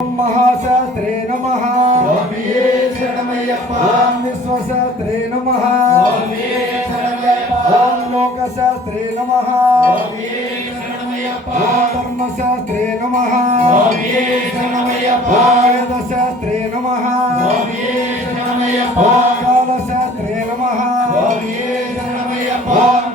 महाशास्त्रे नमः स्वामिये शरणमय्यप्पा ओम विश्वशास्त्रे नमः स्वामिये शरणमय्यप्पा ओम लोकशास्त्रे नमः स्वामिये शरणमय्यप्पा ओम धर्मशास्त्रे नमः स्वामिये शरणमय्यप्पा ओम वेदशास्त्रे नमः स्वामिये शरणमय्यप्पा ओम कालशास्त्रे नमः स्वामिये शरणमय्यप्पा ओम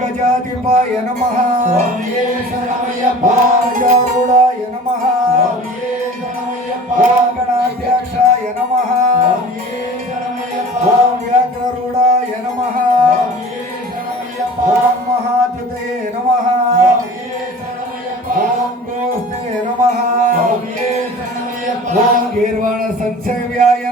गजाधिपाय नमः स्वामिये शरणमय्यप्पा ओम गरुडाय नमः स्वामिये शरणमय्यप्पा ओम गणाध्यक्षाय नमः स्वामिये शरणमय्यप्पा ओम व्याघ्ररूढाय नमः स्वामिये शरणमय्यप्पा ओम महाधृते नमः स्वामिये शरणमय्यप्पा ओम गोस्ते नमः स्वामिये शरणमय्यप्पा ओम गीर्वाण संसेव्याय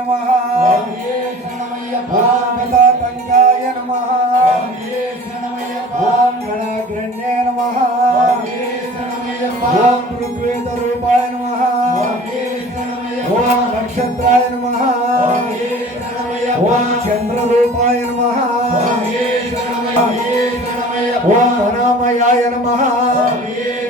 नमः स्वामिये शरणमय्यप्पा ओम गदातंगाय नमः स्वामिये शरणमय्यप्पा ओम गणाग्रण्ये नमः स्वामिये शरणमय्यप्पा ओम ऋग्वेदरूपाय नमः स्वामिये शरणमय्यप्पा ओम नक्षत्राय नमः स्वामिये शरणमय्यप्पा ओम चंद्ररूपाय नमः स्वामिये शरणमय्यप्पा ओम अनामयाय नमः स्वामिये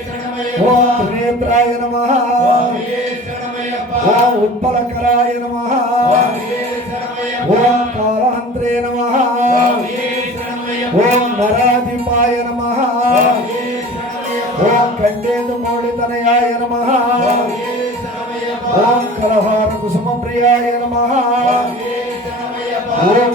शरणमय्यप्पा ओम त्रिनेत्राय नमः स्वामिये शरणमय्यप्पा ओम उत्पलकराय नमः स्वामिये शरणमय्यप्पा ओम कालहन्त्रे नमः स्वामिये शरणमय्यप्पा ओम नराधिपाय नमः स्वामिये शरणमय्यप्पा ओम खण्डेन्दुमौलितनयाय नमः स्वामिये शरणमय्यप्पा ओम कलहार कुसुमप्रियाय नमः स्वामिये शरणमय्यप्पा ओम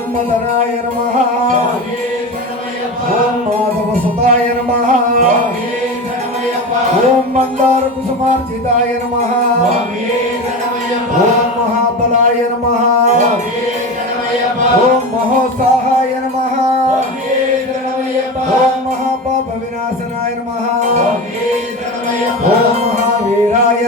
मदनाय नमः स्वामिये शरणमय्यप्पा ओम माधवसुताय नमः स्वामिये शरणमय्यप्पा ओम मंदार कुसुमार्जिताय नमः स्वामिये शरणमय्यप्पा ओम महाबलाय नमः स्वामिये शरणमय्यप्पा ओम महोत्साहाय नमः स्वामिये शरणमय्यप्पा ओम महापाप विनाशनाय नमः स्वामिये शरणमय्यप्पा ओम महावीराय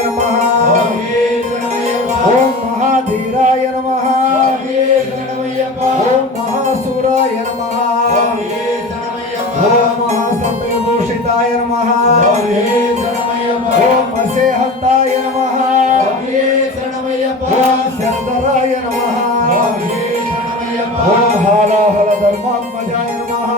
नमः स्वामिये शरणमय्यप्पा ओम महाधीराय नमः स्वामिये शरणमय्यप्पा ओम महासूराय नमः स्वामिये शरणमय्यप्पा ओम महासर्वभूषिताय नमः स्वामिये शरणमय्यप्पा ओम असेहन्ताय नमः स्वामिये शरणमय्यप्पा ओम शर्धराय नमः स्वामिये शरणमय्यप्पा ओम हालाहल धर्मात्मजाय नमः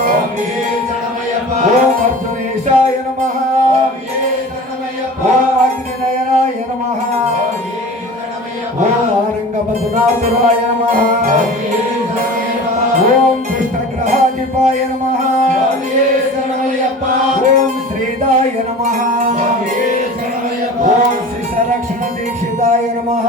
स्वामिये शरणमय्यप्पा ओम अर्जुनेशाय नमः स्वामिये शरणमय्यप्पा ओम अग्निनयनाय नमः स्वामिये शरणमय्यप्पा ओम आनंदमधुराय नमः स्वामिये शरणमय्यप्पा ओम कृष्णग्रहाधिपाय नमः स्वामिये शरणमय्यप्पा ओम श्रीदाय नमः स्वामिये शरणमय्यप्पा ओम शिशरक्षण दीक्षिताय नमः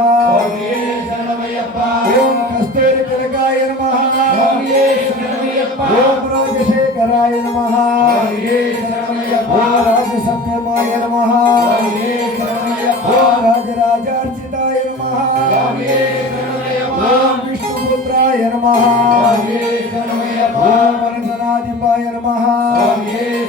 स्वामिये शरणमय्यप्पा ओम कस्तूरी तिलकाय नमः स्वामिये शरणमय्यप्पा ओम राजशेखराय नमः स्वामिये शरणमय्यप्पा ओम राजसत्यमाय नमः स्वामिये शरणमय्यप्पा ओम राजराजार्चिताय नमः स्वामिये शरणमय्यप्पा ओम विष्णुपुत्राय नमः स्वामिये शरणमय्यप्पा ओम अनन्तनाधिपाय नमः स्वामिये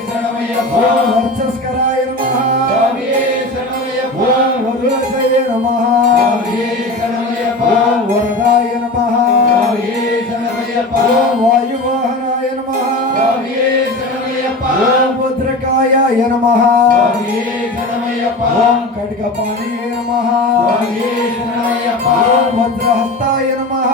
शरणमय्यप्पा ओम वर्चस्कराय नमः स्वामिये शरणमय्यप्पा ओम वरुणजये नमः स्वामिये शरणमय्यप्पा ओम वरदाय नमः स्वामिये शरणमय्यप्पा ओम वायुवाहनाय नमः स्वामिये शरणमय्यप्पा ओम भद्रकायाय नमः स्वामिये शरणमय्यप्पा ओम खड्गपाणिये नमः स्वामिये शरणमय्यप्पा ओम भद्रहस्ताय नमः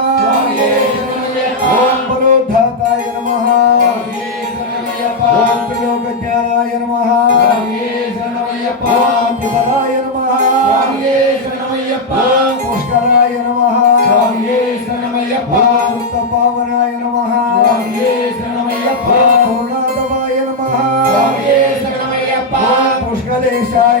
स्वामिये शरणमय्यप्पा ओम बलोद्धाताय नमः स्वामिये शरणमय्यप्पा ओम त्रिलोकज्ञानाय नमः स्वामिये शरणमय्यप्पा ओम अतिबलाय नमः स्वामिये शरणमय्यप्पा ओम पुष्कराय नमः स्वामिये शरणमय्यप्पा ओम वृत्तपावनाय नमः स्वामिये शरणमय्यप्पा ओम पूर्णादवाय नमः स्वामिये शरणमय्यप्पा ओम पुष्कलेशाय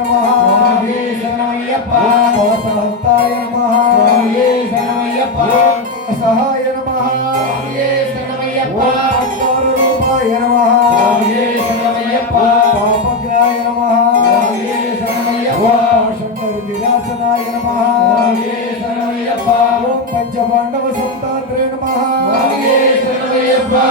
नमः स्वामिये शरणमय्यप्पा ओम वासहस्ताय नमः स्वामिये शरणमय्यप्पा ओम सहाय नमः स्वामिये शरणमय्यप्पा ओम रूपाय नमः स्वामिये शरणमय्यप्पा ओम पापग्राय नमः स्वामिये शरणमय्यप्पा ओम शंकरविलासनाय नमः स्वामिये शरणमय्यप्पा ओम पंचपांडव संतात्रे नमः स्वामिये शरणमय्यप्पा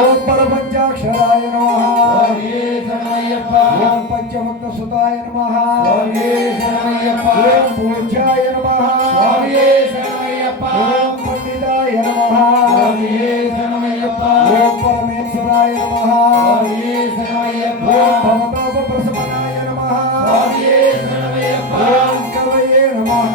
ओम परपंचाक्षराय नमः स्वामिये शरणमय्यप्पा ओम पंचभक्तसुताय नमः स्वामिये शरणमय्यप्पा ओम पूज्याय नमः स्वामिये शरणमय्यप्पा ओम पंडिताय नमः स्वामिये शरणमय्यप्पा ओम परमेश्वराय नमः स्वामिये शरणमय्यप्पा ओम भवतापप्रशमनाय नमः स्वामिये शरणमय्यप्पा ओम कवये नमः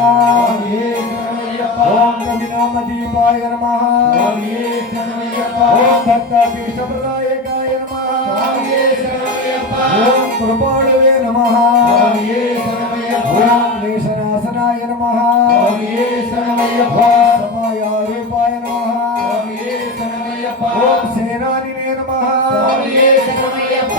स्वामिये शरणमय्यप्पा ओम कविनामदीपाय नमः स्वामिये शरणमय्यप्पा ओम भक्ताभीष्टप्रदायकाय नमः स्वामिये शरणमय्यप्पा ओम कृपाळवे नमः स्वामिये शरणमय्यप्पा ओम नेशनाशनाय नमः స్వామియే శరణమయ్యప్ప సమయ రూపాయ నమః స్వామియే శరణమయ్యప్ప ఓం సేనానినే నమః స్వామియే శరణమయ్యప్ప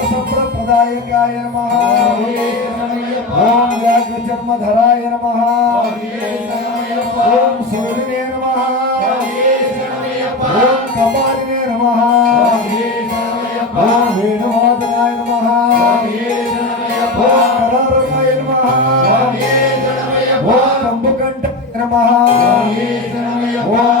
సంప్రదాయకాయ నమః స్వామియే శరణమయ్యప్ప ఓం వ్యాఘ్రచర్మధరాయ నమః స్వామియే శరణమయ్యప్ప ఓం సూర్యనే నమః స్వామియే శరణమయ్యప్ప ఓం కపాలినే నమః స్వామియే శరణమయ్యప్ప ఓం వేణువాదనాయ నమః స్వామియే శరణమయ్యప్ప ఓం కళారగాయ నమః స్వామియే శరణమయ్యప్ప ఓం కంబుకంఠాయ నమః స్వామియే శరణమయ్యప్ప ఓం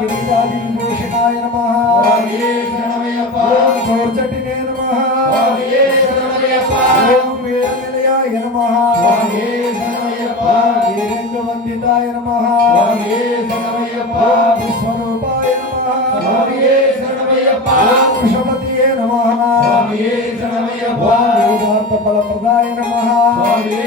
కిరీటాదిభూషణాయ నమః స్వామియే శరణమయ్యప్ప ఓం గౌర్జటినే నమః స్వామియే శరణమయ్యప్ప ఓం వీరనిలయాయ నమః స్వామియే శరణమయ్యప్ప ఓం వీరేంద్రవందితాయ నమః స్వామియే శరణమయ్యప్ప ఓం విశ్వరూపాయ నమః స్వామియే శరణమయ్యప్ప ఓం వృషపతియే నమః స్వామియే శరణమయ్యప్ప ఓం వేదార్థ ఫలప్రదాయ నమః స్వామియే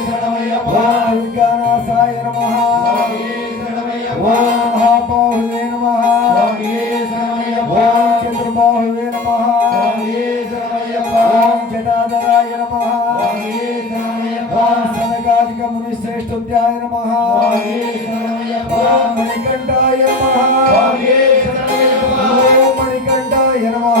శరణమయ్యప్ప ఓం దుర్గానాథాయ నమః స్వామియే శరణమయ్యప్ప ఓం మహాబాహువే నమః స్వామియే శరణమయ్యప్ప ఓం చతుర్బాహువే నమః స్వామియే శరణమయ్యప్ప ఓం జటాధరాయ నమః స్వామియే శరణమయ్యప్ప ఓం సనకాదిక మునిశ్రేష్ఠుత్యాయ నమః స్వామియే శరణమయ్యప్ప ఓం మణికంఠాయ నమః స్వామియే శరణమయ్యప్ప ఓం మణికంఠాయ నమః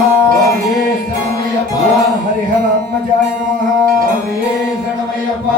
స్వామియే శరణమయ్యప్ప ఓం హరిహరాత్మజాయ నమః స్వామియే శరణమయ్యప్ప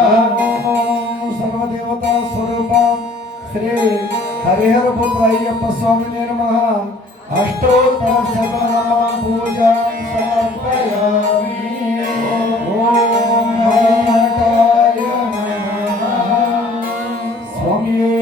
ఓం సర్వదేవతా స్వరూపం శ్రీ హరిహర పుత్ర అయ్యప్ప స్వామినే నమః అష్టోత్తర శతనామ పూజ సమర్పయామి ఓం హరిహరాయ నమః స్వామియే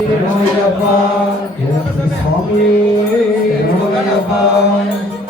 శరణమయ్యప్ప స్వామియే శరణమయ్యప్ప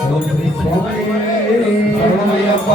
స్వామియే శరణమయ్యప్ప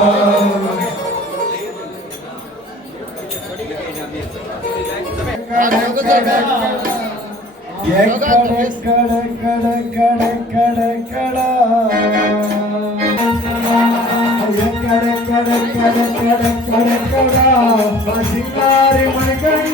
సింగారి మణికంఠ